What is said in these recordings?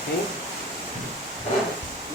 Oke.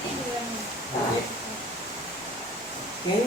Ini juga nih. Oke. Oke.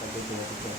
Satu, dua, tiga.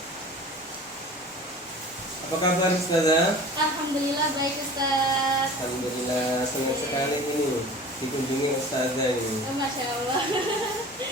Apa kabar Ustazah? Alhamdulillah baik Ustaz. Alhamdulillah, senang sekali ini dikunjungi Ustazah ini. Masya Allah.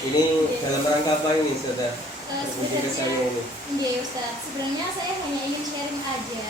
Ini dalam rangka apa ini Ustazah? Berkunjung ke saya Sebenarnya, ini. iya Ustaz. Sebenarnya saya hanya ingin sharing aja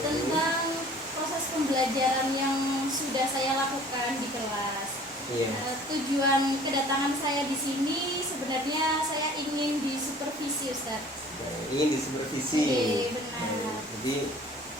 tentang proses pembelajaran yang sudah saya lakukan di kelas. Iya. Tujuan kedatangan saya di sini sebenarnya saya ingin disupervisi Ustaz. Nah, ingin disupervisi. Iya, benar. Nah, jadi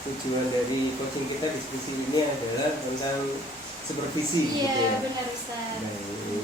tujuan dari coaching kita diskusi ini adalah tentang supervisi. Iya, gitu ya. benar Ustaz. Nah, Iya.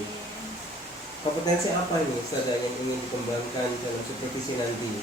kompetensi apa ini Ustazah yang ingin dikembangkan dalam supervisi nanti?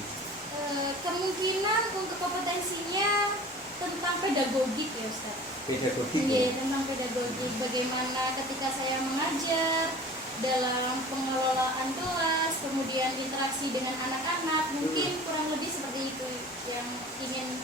Kemungkinan untuk kompetensinya tentang pedagogik ya Ustaz. Pedagogik. Iya, tentang pedagogik. Bagaimana ketika saya mengajar dalam pengelolaan kelas, kemudian interaksi dengan anak-anak, mungkin kurang lebih seperti itu yang ingin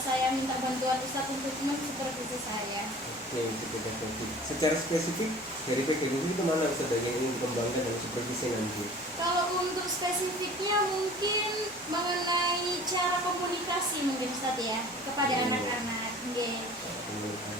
saya minta bantuan Ustaz untuk mensupervisi saya. Oke, untuk pedagogik. Secara spesifik dari pedagogik itu mana Ustazah yang ingin dikembangkan dalam supervisi nanti? Kalau untuk spesifiknya mungkin mengenai cara komunikasi mungkin Ustaz ya kepada anak-anak. Iya.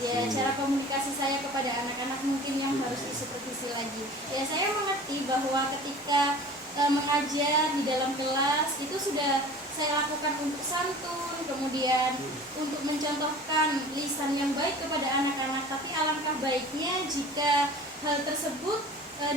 Ya, cara komunikasi saya kepada anak-anak mungkin yang harus disupervisi lagi. Ya, saya mengerti bahwa ketika mengajar di dalam kelas itu sudah saya lakukan untuk santun, kemudian untuk mencontohkan lisan yang baik kepada anak-anak. Tapi alangkah baiknya jika hal tersebut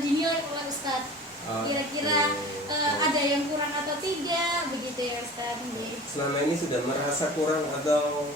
dinilai oleh Ustadz. Kira-kira ada yang kurang atau tidak, begitu ya Ustadz. Selama ini sudah merasa kurang atau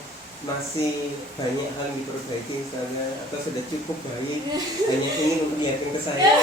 masih banyak hal yang diperbaiki Ustazah, atau sudah cukup baik hanya ingin memperlihatkan ke saya?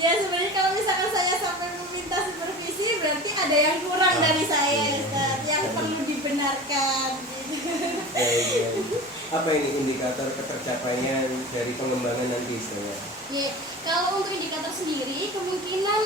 Ya sebenarnya kalau misalkan saya sampai meminta supervisi berarti ada yang kurang dari saya Ustaz, yang perlu dibenarkan gitu. Apa ini indikator ketercapaian dari pengembangan nanti Ustazah? Ya, kalau untuk indikator sendiri kemungkinan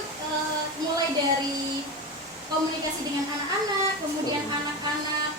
mulai dari komunikasi dengan anak-anak, kemudian anak-anak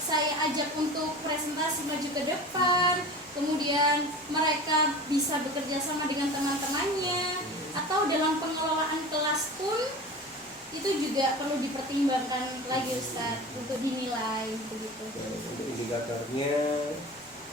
saya ajak untuk presentasi maju ke depan, kemudian mereka bisa bekerja sama dengan teman-temannya, atau dalam pengelolaan kelas pun itu juga perlu dipertimbangkan lagi Ustaz untuk dinilai begitu. Untuk indikatornya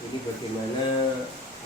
ini bagaimana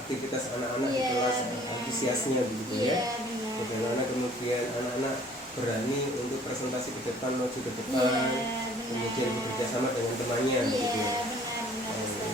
aktivitas anak-anak di Iya, kelas, benar. antusiasnya begitu ya. Iya, benar. Bagaimana kemudian anak-anak berani untuk presentasi ke depan, maju ke depan, Iya, kemudian benar. bekerja sama dengan temannya Iya, begitu ya. benar Ustaz.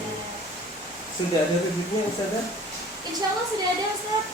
Sudah ada rubriknya Ustazah? Insya Allah sudah ada Ustaz.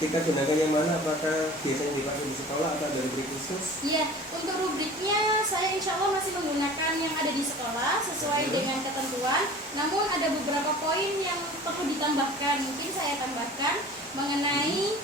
Kita gunakan yang mana? Apakah biasanya dipakai di sekolah atau ada rubrik khusus? Iya, untuk rubriknya saya insya Allah masih menggunakan yang ada di sekolah sesuai dengan ketentuan. Namun ada beberapa poin yang perlu ditambahkan. Mungkin saya tambahkan mengenai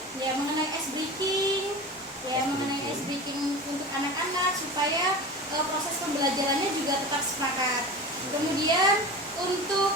ice breaking, mengenai ice breaking untuk anak-anak supaya proses pembelajarannya juga tetap semangat. Kemudian untuk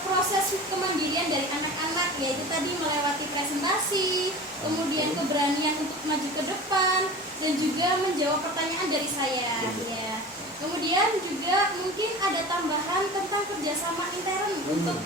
proses kemandirian dari anak-anak, yaitu tadi melewati presentasi, kemudian keberanian untuk maju ke depan, dan juga menjawab pertanyaan dari saya. Ya. Kemudian juga mungkin ada tambahan tentang kerjasama intern untuk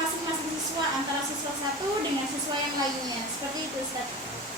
masing-masing siswa, antara siswa satu dengan siswa yang lainnya. Seperti itu Ustaz.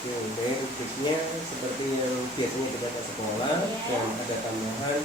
Oke, dari rubriknya seperti yang biasanya kita ke sekolah, dan ada tambahan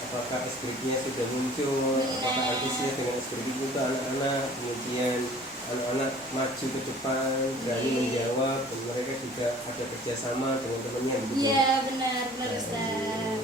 apakah SPG-nya sudah muncul, apakah antusias dengan SPG itu anak-anak, kemudian anak-anak maju ke depan, berani menjawab, dan mereka juga ada kerjasama dengan temannya begitu. Iya, benar Ustaz.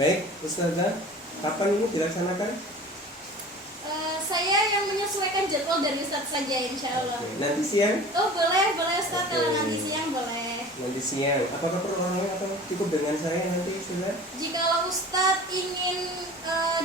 Baik, Ustazah, kapan ini dilaksanakan? Saya yang menyesuaikan jadwal dari Ustaz saja insya Allah. Nanti siang? Oh boleh Ustaz, kalau nanti siang boleh. Nanti siang, apakah perlu orang lain atau cukup dengan saya nanti Ustazah? Jikalau Ustadz ingin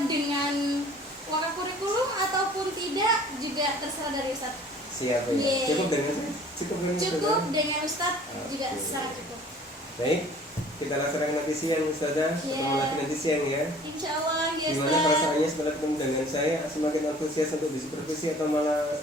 dengan wakil kurikulum ataupun tidak juga terserah dari Ustadz. Siapa ya? Yeah. Cukup dengan saya? Cukup dengan Ustadz juga Oke. sangat cukup. Baik, kita laksanakan nanti siang Ustazah. Ketemu lagi nanti siang ya. Insya Allah ya Gimana Ustadz. perasaannya setelah ketemu dengan saya? Semakin antusias untuk disupervisi atau malah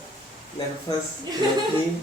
nervous? Grogi?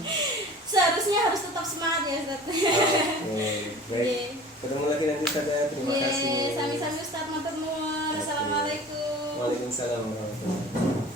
Seharusnya harus tetap semangat ya Ustadz. Baik, Yeah. ketemu lagi nanti Ustazah. Terima kasih. Sami-sami Ustadz, matur nuwun. Assalamualaikum. Waalaikumsalam warahmatullahi wabarakatuh.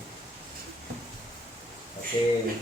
Oke.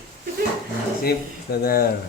Sip, Ustazah.